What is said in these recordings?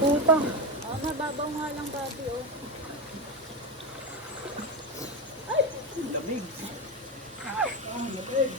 Puta. Ah, mababaw nga lang babi, oh. Ay! Lamig. Lamig.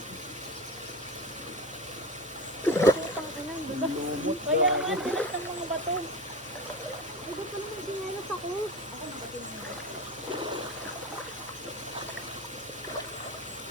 Putang ina, diba? Kaya nga, tilas ng mga bato. Ay, ba't pala may sinelas ako? Ako nakatingin.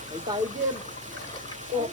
May tiger. Oh.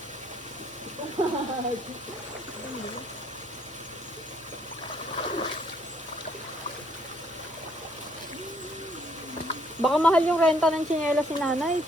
Baka mahal yung renta ng tsinelas si nanay.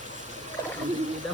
Hindi daw.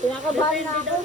Pinakabahan na ako.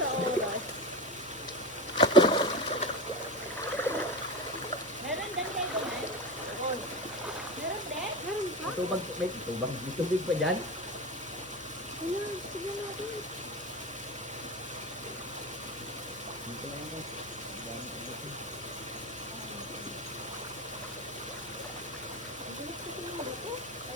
Meron din kayo doon. Meron din? Meron pa? Tubag, may tubag. May tubig pa dyan. Ayan, sige natin. Dito lang ako.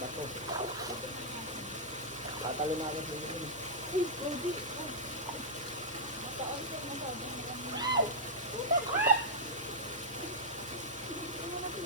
Bato. Tatalo na ako sa inyo. Ay, Ruby. Tumulit na lang si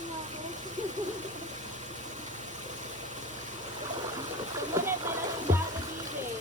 Bago dito eh.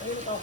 Ayun ito.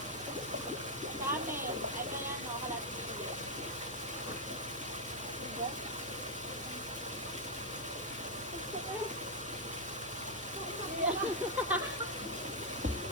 Sa amin. Ay, kaya ano, kalati dito.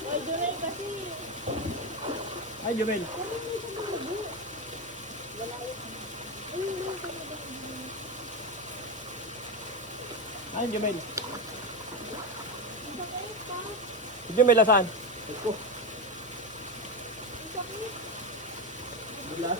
Oy, Jumel kasi. Ay, Jumel. Ay, Jumel. Si Jumel, asan? Ito. Bulas?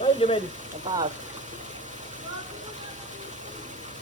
Ay, Jumel. Ang taas.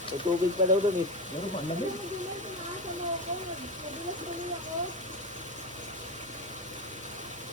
May tubig pa daw doon eh. Meron pa, lamig.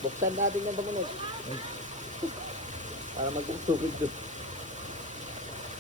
Buksan natin ng damunog. Para magtubig doon.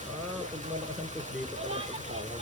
Ah, pag malakas ang push dito pala pagtawag.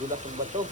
Gulas ang bato.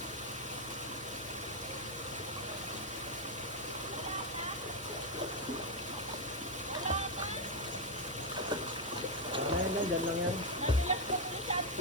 Dyan lang yan. Nadulas ko tuloy sa atin.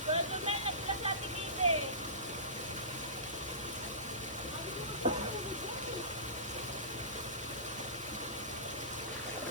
Pero Jumel, nadulas sa atin dito eh.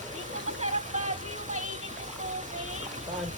Dito masarap bago yung mainit yung tubig. Saan?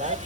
Dyan?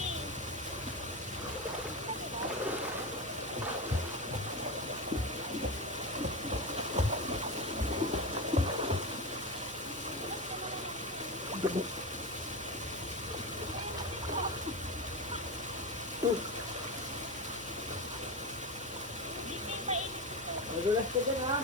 Madulas ka dyan ha?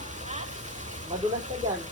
Madulas ka dyan.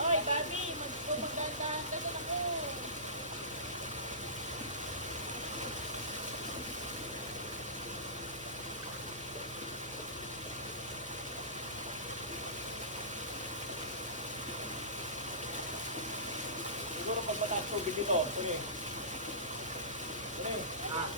Oy, Bobby, magdandahan ka sa ako. Siguro pag mataas tubig dito, pwede. Pwede. Ah.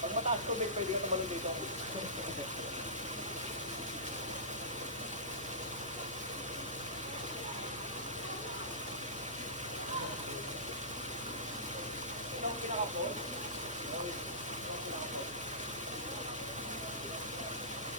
Pag mataas tubig, pwede ka tumalun dito. Ito ang pinaka-floor.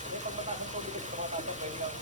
Kasi pag mataas ang tubig dito, mataas pwede lang.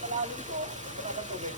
Malalim ko. Wala kang tubig.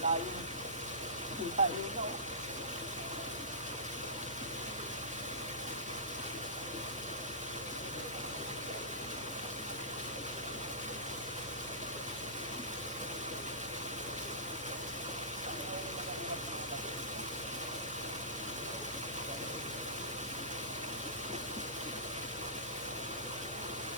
Lalim. Lalim na oh.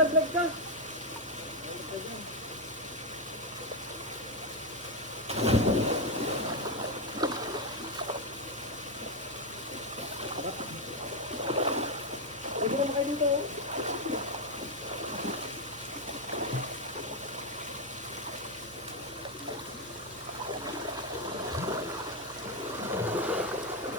nalaglag ka. Pwede naman kayo dito.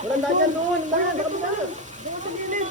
Walang dagan doon. Wala, nakabila. Doon sa gilid.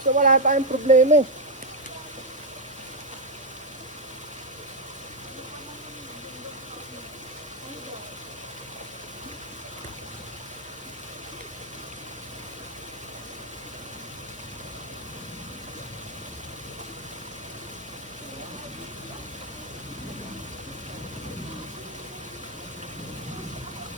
So wala tayong problema eh.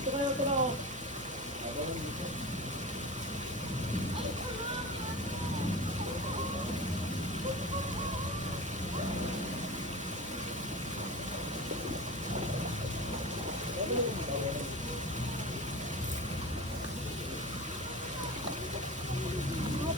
Ito kayo, ito na oh.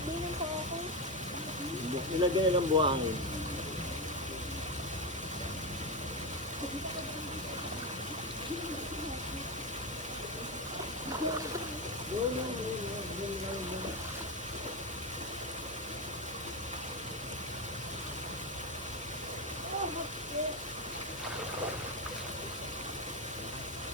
Din po ako. Nilagyan nila ng buhangin.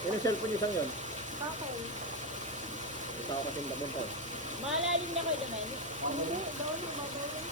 Yan ang cellphone isang yun. Okay. Ito ako kasing labon tayo. Malalim na kayo naman. Hindi, bawal na, bawal.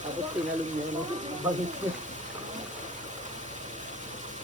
Tapos tinalong niya, no? Bagit niya.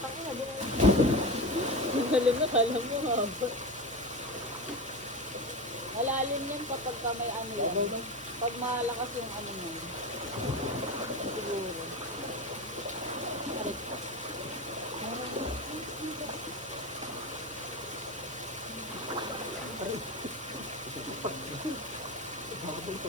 Pakina, din na. Malalim na, kala mo haba. Malalim yan kapag ka may ano yan. Pag malakas yung ano mo. Siguro.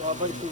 Aray ko.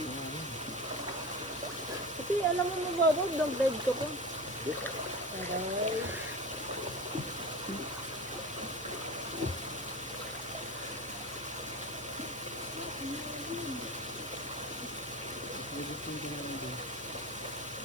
Kasi alam mo mababaw, nag-bed ka pa. Aray.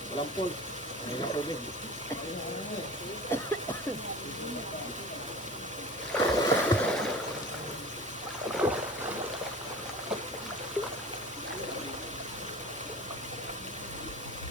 Walang pulse. Ayun ang tubig.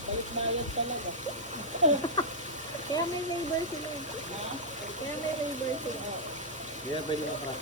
Balik-mayag talaga. Kaya may waiver sila. Kaya may waiver sila. Kaya pwede na crack.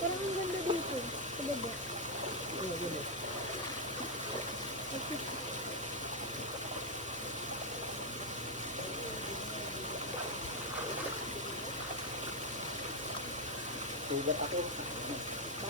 Parang ang ganda dito. Sa baba. Sugat ako.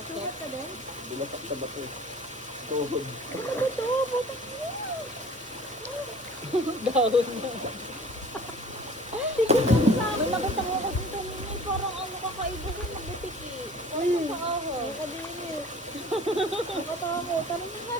Sugat ka din? Bulasak sa bato. Tuhod. Ano ba ito? Butak niya. Dahon na. May nakita mo kasi ito nini. Parang ano kakaiba siya magbutik eh. Parang sa aho. Nakadini. Nakatawa mo. Tanong mo nga.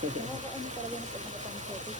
Nakakaano talaga na pag nakatang photos.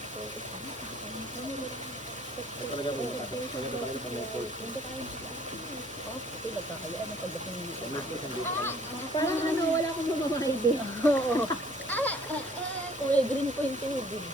Ito talaga mo. Kaya ito talaga sa may pulse. Ito nagkakayaan ng pagdating dito. May pulse ang dito. Parang ano, wala akong mamamahal din. Oo. Kulay green po yung tubig.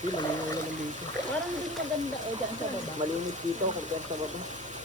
Hindi, malinaw naman dito. Parang din maganda o dyan sa baba. Malinis dito compared sa baba.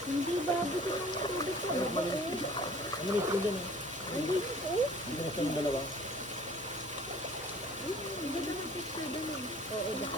Hindi ba? Buti lang yung tubig ko. Malinis din dyan eh. Hindi ko. Hindi na siya ng dalawa. Ang ganda ng picture doon eh. Oo, dyan.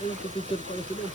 Ay, picture pa sila eh.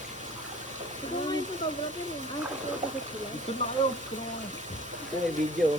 Ikaw nga yung photographer eh. Ah, photographer sila. Picture na kayo. Ito may video.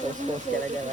Post ka na dyan.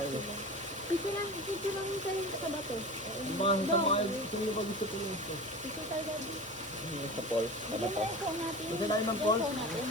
Picture lang yung sarili sa bato. Ang mga sa mga gusto ko lang ito. Picture tayo gabi. Sa Paul. Ito na yung phone natin. Ito na yung Ito phone. yung phone natin.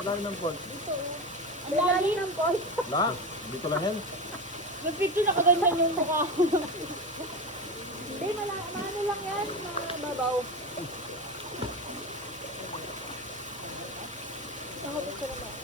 Wala rin ng phone. Dito. Ang lalim ng phone. Wala. Dito lang yan. Nag-picture na kaganyan yung mukha. Hindi, maano lang yan. Mababaw. Nakapit ko naman.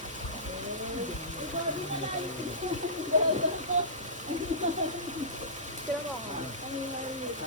Tira mo ako. Ang maliit.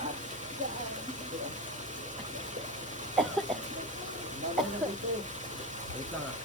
Wait lang ah.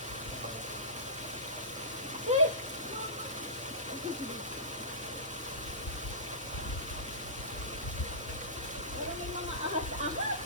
Baka may mga ahas-ahas.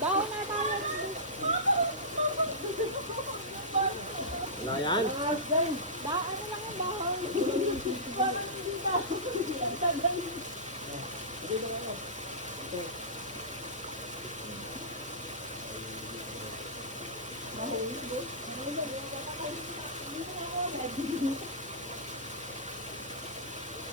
Dahon na tayo. Wala yan. Ano lang yung dahon. Parang hindi dahon.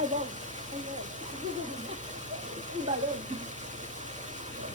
Ay, Bob. Iba yun.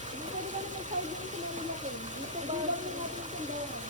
Hindi pwede ka na mag-side dito sa mga natin. Dito ba natin natin tindahan?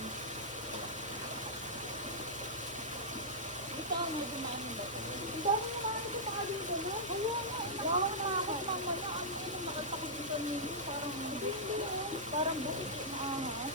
Dito ako may dumaan yung bato. Ang dami na mga ito mga dito, no? Kaya nga, nakakot mamaya. Ano yun, nakita ko dito nito. Parang hindi yun. Parang butik na ahas.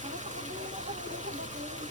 Nakita ko din na kasi dito sa butik.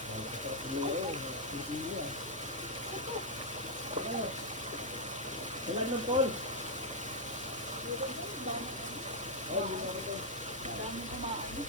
Wala ng phone. Marami kumain.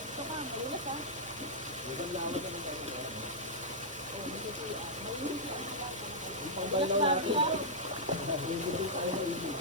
Ito ka, ulas ha. Pangbaylaw natin. Bibili tayo ng ibig.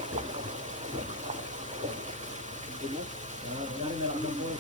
Wala rin na ng phone.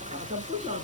Nakasampun lang.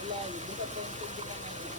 Wala, hindi ka pa yung hindi ka na yun.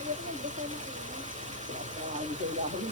Ayaw ko magbasa na ito. Nakakaano sa ilalim.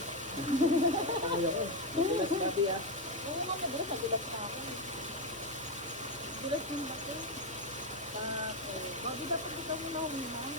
Ayaw ko. Bilas natin ah. Oo nga, nagulat, nagulat na ako. Gulat yung bato. Babi, dapat ikaw muna huminay.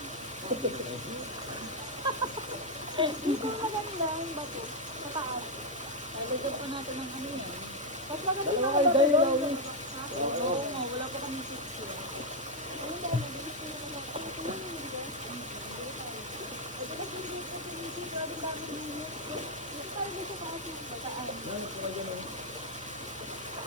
Hindi ko maganda yung bato. Sa taas. Lalagyan pa natin ng ano yan. Mas maganda Dalawa yung kayo bato dahil doon. Rawi. Oo nga, wala pa kami picture. Ayun daw, mabilis ko naman ako. Ito yun yung video. Ito kasi hindi ko sa video. Grabe dami dito. Dito tayo dito sa taas ng bataan.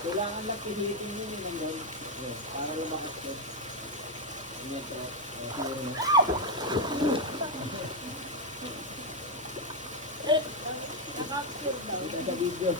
Kailangan lang pilitin nyo yun ng doon. Para lumakas ko. Ingat ko. Siguro na. Nakapicture daw. Ito sa video.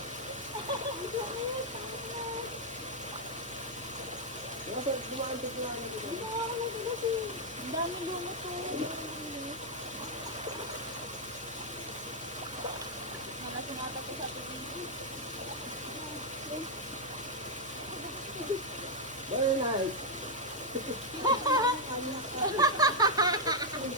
Diba sir, dumaan dito lang dito. Hindi ako nagtigas eh. Ang dami lumot to. Nakasungata ko sa TV. Very nice.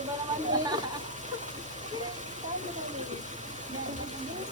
Iba naman eh. Saan ba tayo? Meron naman din.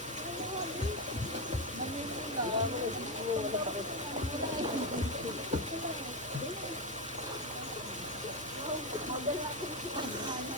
Model natin si Ana.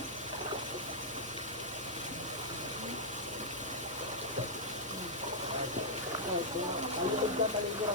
Talikod ka, talikod ka.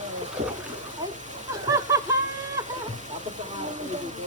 Tapos nakaharap kayo dito.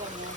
Ganyan.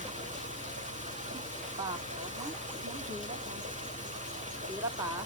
Pa. Ang hirap ah. Hirap ah.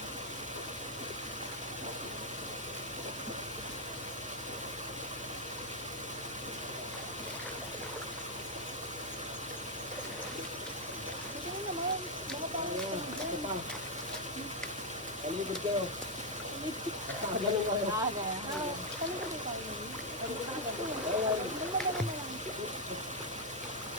Ito naman.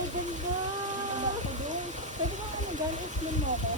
Ay, ganda. Pwede ba ano, gano'n explain mo ako?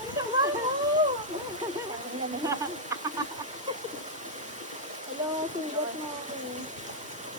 Ano ka ba? Hello, sugat mo ako eh.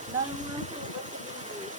Dami mo na sugat sa bibig.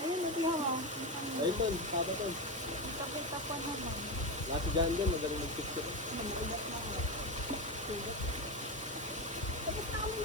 Ayun, naglawa. Ayun tol, kaba tol. Kita-kita pa naman. Lahat si John din, magaling mag-picture. Tapos na kami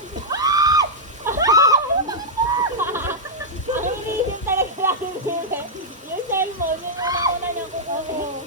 Ang iniisip talaga namin sila. Yung cellphone, yun yung una niyang kukunin.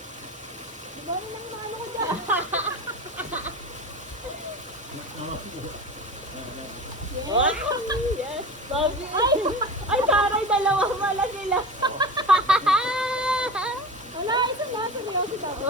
Di ba nang maano ko dyan? Yes. Sabi, ay, taray, dalawa pala sila. Wala, isa na, sa nila si Papa.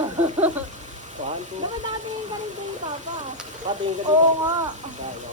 Pahan ko. Dapat nakatingin ka rin kay Papa. Patingin ka dito. Oo nga. Kaya ko.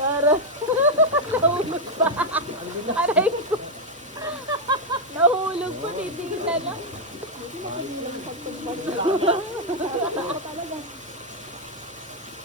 Tara. Nahulog pa. Aray ko. Nahulog pa, titingin na lang. Hindi na kanilang pagpagpag. Talaga.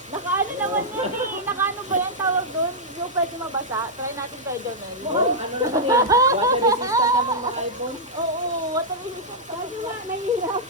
Nakaano naman yun eh. Nakaano ba yan tawag doon? Yung pwede mabasa. Try natin kay Jonel. Ano naman eh, water resistant naman mga iPhone. Oo, water resistant. Sabi nga, nahihirap.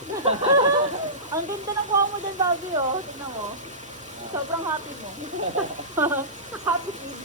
Ang ganda ng kuha mo dyan, Bobby, oh. Tignan mo. Sobrang happy mo. Happy kid.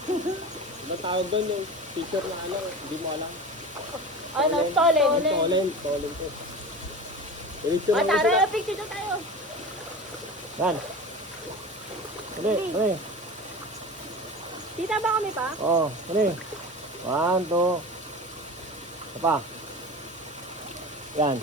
Ano tawag doon yung picture na ano, hindi mo alam. Ano, stolen. Tolen ko. Picture Ah, lang tara, sila. picture na tayo. Yan. Uli, uli. Tita ba kami pa? Oh, uli. 1, 2. Apa? Yan.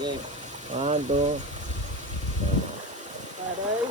Yes. 1, 2. Taray.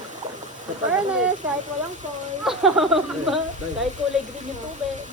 Fairness, kahit walang soy. Kahit kulay green yung tubig.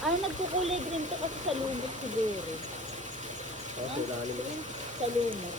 Ay, nagkukulay green to kasi sa lumot siguro. Oh, sila Sa lumot.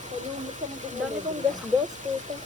Sa lumot sa nagkukulay. Dami kong gas-gas, tita.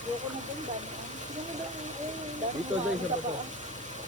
Ayoko na kung dami. Dami ba? Ayun. Dito sa isa pa to.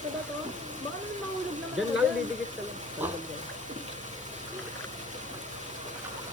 Sa ba to? Baka naman mahulog naman. Diyan lang, didikit ka lang.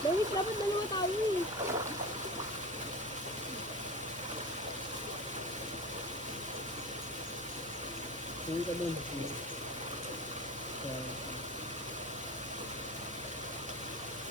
Dahil dapat dalawa tayo eh. Tingin ka doon.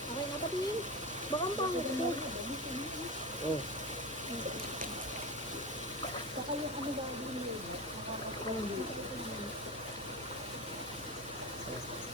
Okay, napatingin. Baka ang pangit ito. Oh. Saka yung ano gagawin nyo.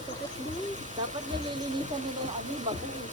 Tapos din, dapat nililinisan nila yung ano, bago eh.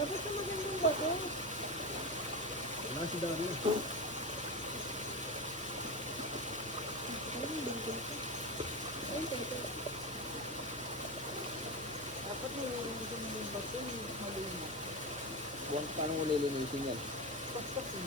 Dapat sa magandang bago. Wala si Darna. Dapat nililinisan nila yung bago eh. Malinis. Buwan paano mo lilinisin yan? Paspas eh.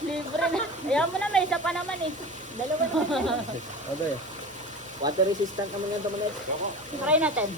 Libre na. Ayaw mo na, may isa pa naman eh. Dalawa naman yan. Okay. Water resistant naman yan naman. Try natin.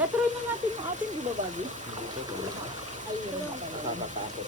Na-try na natin yung atin, di ba, Bobby? Ayun. Nakakatakot.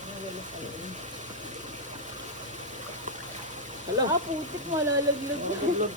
Hello. Ah, putik, malalaglag.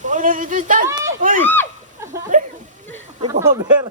Oh, resistant! Uy! I-cover!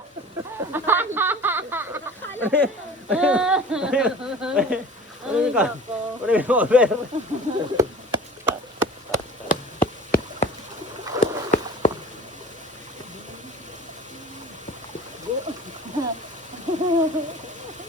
Ay, nako. Ano yung cover?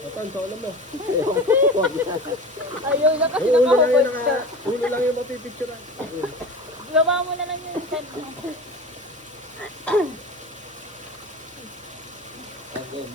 Matan, sa ulam mo. Ayaw na kasi Ulo lang nakahubad yung ka. ulo lang yung mapipicturean. Gawa mo na lang yung send mo. Again.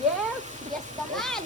Yes! Yes naman!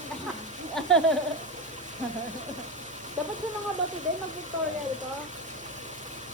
Dapat sa mga bato din, mag-tutorial ka.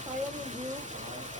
Kaya mo view.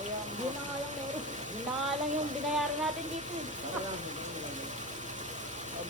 Ayan, view na nga lang meron. Yun na nga lang yung binayaran natin dito.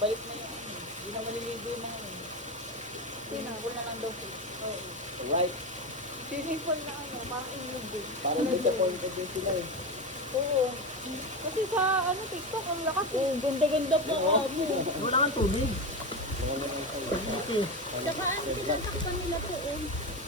Bait na yung ano. Hindi na maliligo yung mga yun. Swimming pool na lang daw sila. Oo. Right. Swimming pool na ano, parang ilog din. Parang disappointed din sila eh. Oo. Kasi sa ano TikTok, ang lakas eh. Ganda-ganda pa mo. Wala kang tubig. Wala na ito. Saka ano, tinatakpan nila to eh.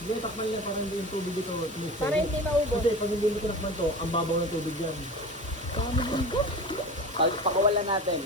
Hindi, takpan nila para hindi yung tubig dito. Para hindi maubos. Kasi pag hindi mo tinakpan to, ang babaw ng tubig yan. Kami din ko. Pakawalan natin.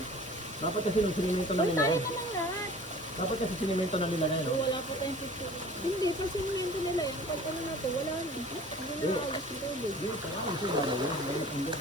Dapat kasi nung sinimento na Uy, nila talo yan. na lang lahat. Dapat kasi sinimento na nila na yan. Wala pa tayong picture. Hindi, pa sinimento nila yun. Pag ano natin, wala na. Hindi na alas yung tubig. Hindi, parang kasi babaw yan. Babaw ang doon.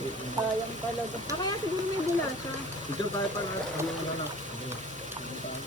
Sayang talaga. Ah, kaya siguro may bulasa. Ito tayo pa na. Ano na na.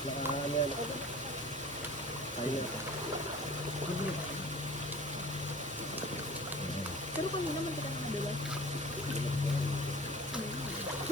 Ano yan. Ayun. Pero kanina man kita na dulas.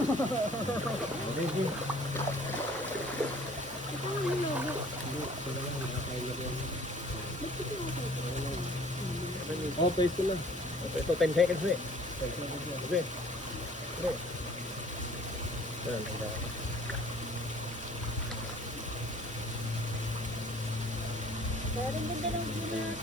Okay, okay. Ito ang nilobo. Oh, place ko lang. Ito, 10 seconds eh. Okay. Okay. Yan, ang dami. Kaya rin ganda ng bulas.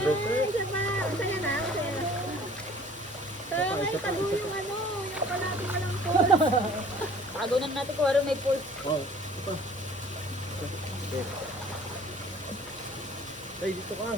Broker. Isa pa. Masaya na. Masaya na. Kaya may tago yung ano, yung kalati walang pulse. Tago na natin kung ano may pulse. Oh, ito pa. Okay. Hey, dito ka.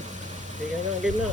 Sige na, game na.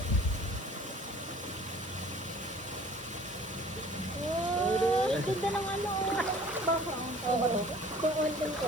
Oh, ang ganda ng ano, ng background. Oo. Kung onting ko.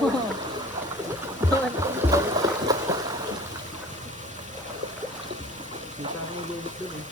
Kita mo yung dito eh.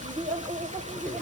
Hindi, ang oo kasi hindi ko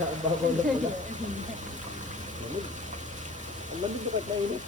Ang babaw na pala. Lamig. Ang lamig bakit mainit?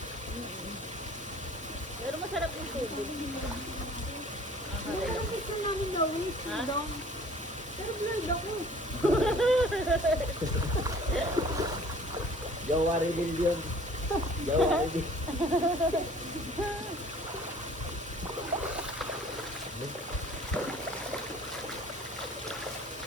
Pero masarap yung tubig. Ang gusto namin daw eh. Dong. Pero blurred ako. Jowa rebellion. Jowa rebellion.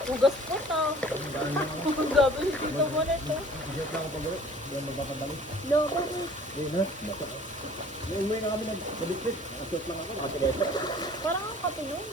Ugas po to. Ang gabi dito mo na ito. Jet lang ako pag-uwi. Hindi ako magpapadali. No, bakit? Hindi na. Basta. Umuwi na kami nag-district. Nakasot lang ako. Nakapilete. Parang ang kapilong.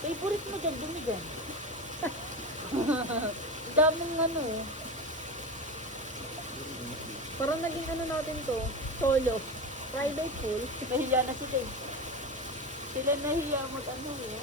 Favorite mo dyan, dumi dyan. Daming ano eh. Parang naging ano natin to, solo. Private pool. Nahiya na sila eh. Sila nahiya mag ano eh.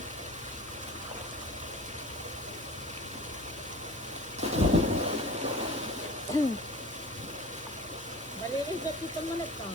Malinis at kita mo na to.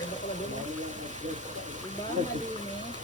Diba? Malinis.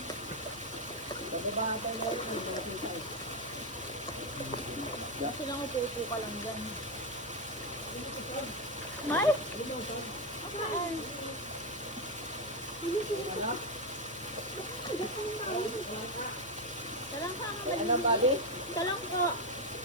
Kasi lang upo-upo ka lang dyan. May? Okay. Talang ka nga malinis. Ano, Bobby? Talang ka.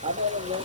Ano lang yan?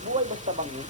Buhay basta bang yun?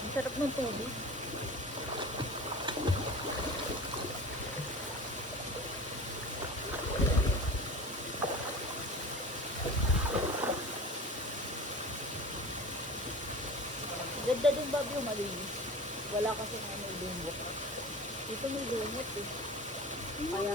Ang sarap ng tubig. Ganda din Bobby yung malinis. Wala kasi na may lumot. Dito may lumot eh. Kaya,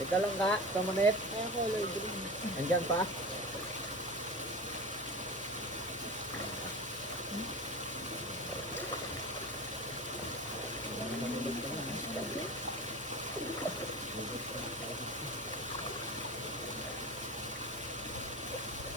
Teka lang ka, kamanit. kaya color green. Andyan pa.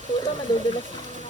Puta, madudulas na